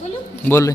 बोलो बोले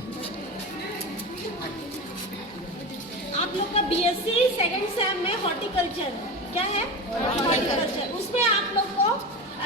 आप लोग का बीएससी सेकंड सेम में हॉर्टिकल्चर क्या है? हॉर्टिकल्चर। उसमें आप लोग को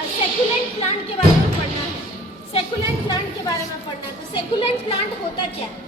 सेकुलेंट प्लांट के बारे में पढ़ना है। सेकुलेंट प्लांट के बारे में पढ़ना है। तो सेकुलेंट प्लांट होता क्या है?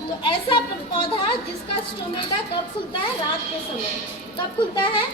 तो ऐसा पौधा जिसका स्टोमेटा कब खुलता है? रात के समय। कब खुलता है?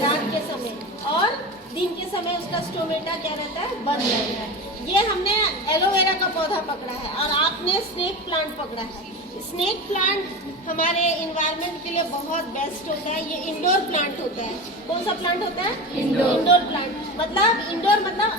रात के समय। और दिन के समय उसका स्टोमेटा क्या रहता है? बंद रहता है। ये हमने एलोवेरा का पौधा पकड़ा है और आपने स्नेक प्लांट पकड़ा है। स्नेक प्लांट हमारे इन्वायरमेंट के लिए बहुत बेस्ट होता है। ये इंडोर प्लांट होता है। कौन सा प्लांट होता है? Indoor plant. मतलब इंडोर मतलब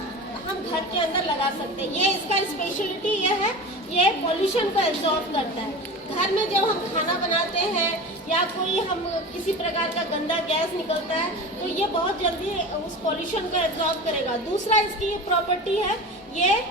हम घर के अंदर लगा सकते हैं। ये इसका स्पेशलिटी ये है, ये पॉल्यूशन को एब्जॉर्ब करता है। घर में जब हम खाना बनाते हैं या कोई हम किसी प्रकार का गंदा गैस निकलता है तो ये बहुत जल्दी उस पॉल्यूशन को एब्जॉर्ब करेगा। दूसरा इसकी ये प्रॉपर्टी है, ये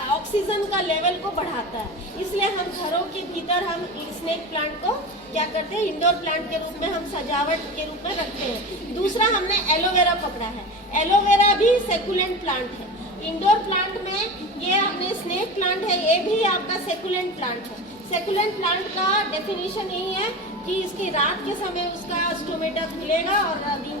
ऑक्सीजन का लेवल को बढ़ाता है। इसलिए हम घरों के भीतर हम स्नेक प्लांट को क्या करते हैं? इंडोर प्लांट के रूप में हम सजावट के रूप में रखते हैं। दूसरा हमने एलोवेरा पकड़ा है। एलोवेरा भी सेकुलेंट प्लांट है। इंडोर प्लांट में ये अपने स्नेक प्लांट है, ये भी आपका सेकुलेंट प्लांट है। सेकुलेंट प्लांट का डेफिनेशन यही है कि इसकी रात के समय उसका स्टोमेटा खुलेगा और दिन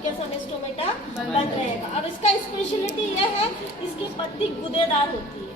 के समय स्टोमेटा बंद रहेगा। और इसका स्पेशलिटी यह है, इसकी पत्ती गुदेदार होती है।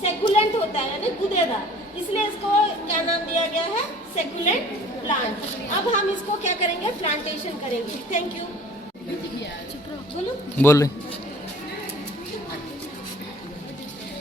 सेकुलेंट होता है यानी गुदेदार, इसलिए इसको क्या नाम दिया गया है? Succulent plant. अब हम इसको क्या करेंगे? प्लांटेशन करेंगे। Thank you. बोलो बोले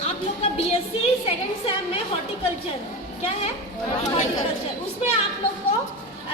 आप लोग का बीएससी सेकंड सेम में हॉर्टिकल्चर क्या है? हॉर्टिकल्चर। उसमें आप लोग को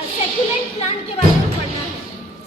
सेकुलेंट प्लांट के बारे में पढ़ना है।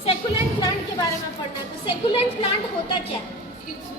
सेकुलेंट प्लांट के बारे में पढ़ना है। तो सेकुलेंट प्लांट होता क्या है?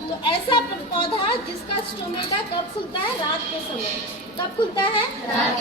तो ऐसा पौधा जिसका स्टोमेटा कब खुलता है? रात के समय। कब खुलता है?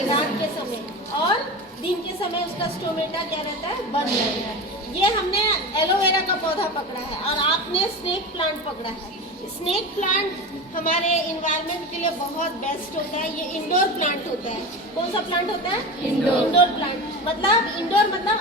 रात के समय। और दिन के समय उसका स्टोमेटा क्या रहता है? बंद रहता है। ये हमने एलोवेरा का पौधा पकड़ा है और आपने स्नेक प्लांट पकड़ा है। स्नेक प्लांट हमारे इन्वायरमेंट के लिए बहुत बेस्ट होता है। ये इंडोर प्लांट होता है। कौन सा प्लांट होता है? Indoor plant. मतलब इंडोर मतलब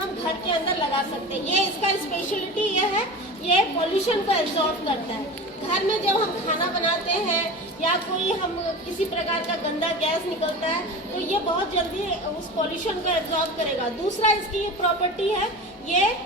हम घर के अंदर लगा सकते हैं। ये इसका स्पेशलिटी ये है, ये पॉल्यूशन को एब्जॉर्ब करता है। घर में जब हम खाना बनाते हैं या कोई हम किसी प्रकार का गंदा गैस निकलता है तो ये बहुत जल्दी उस पॉल्यूशन को एब्जॉर्ब करेगा। दूसरा इसकी ये प्रॉपर्टी है, ये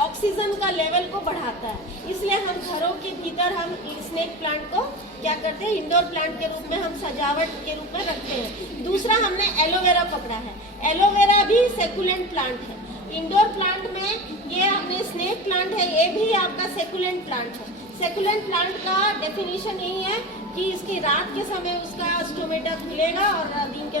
ऑक्सीजन का लेवल को बढ़ाता है। इसलिए हम घरों के भीतर हम स्नेक प्लांट को क्या करते हैं? इंडोर प्लांट के रूप में हम सजावट के रूप में रखते हैं। दूसरा हमने एलोवेरा पकड़ा है। एलोवेरा भी सेकुलेंट प्लांट है। इंडोर प्लांट में ये अपने स्नेक प्लांट है, ये भी आपका सेकुलेंट प्लांट है। सेकुलेंट प्लांट का डेफिनेशन यही है कि इसकी रात के समय उसका स्टोमेटा खुलेगा और दिन के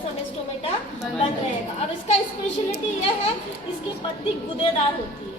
समय स्टोमेटा बंद रहेगा। और इसका स्पेशलिटी यह है, इसकी पत्ती गुदेदार होती है।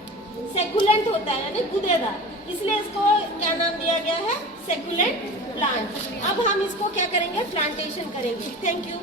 सेकुलेंट होता है यानी गुदेदार, इसलिए इसको क्या नाम दिया गया है? Succulent plant. अब हम इसको क्या करेंगे? प्लांटेशन करेंगे। Thank you.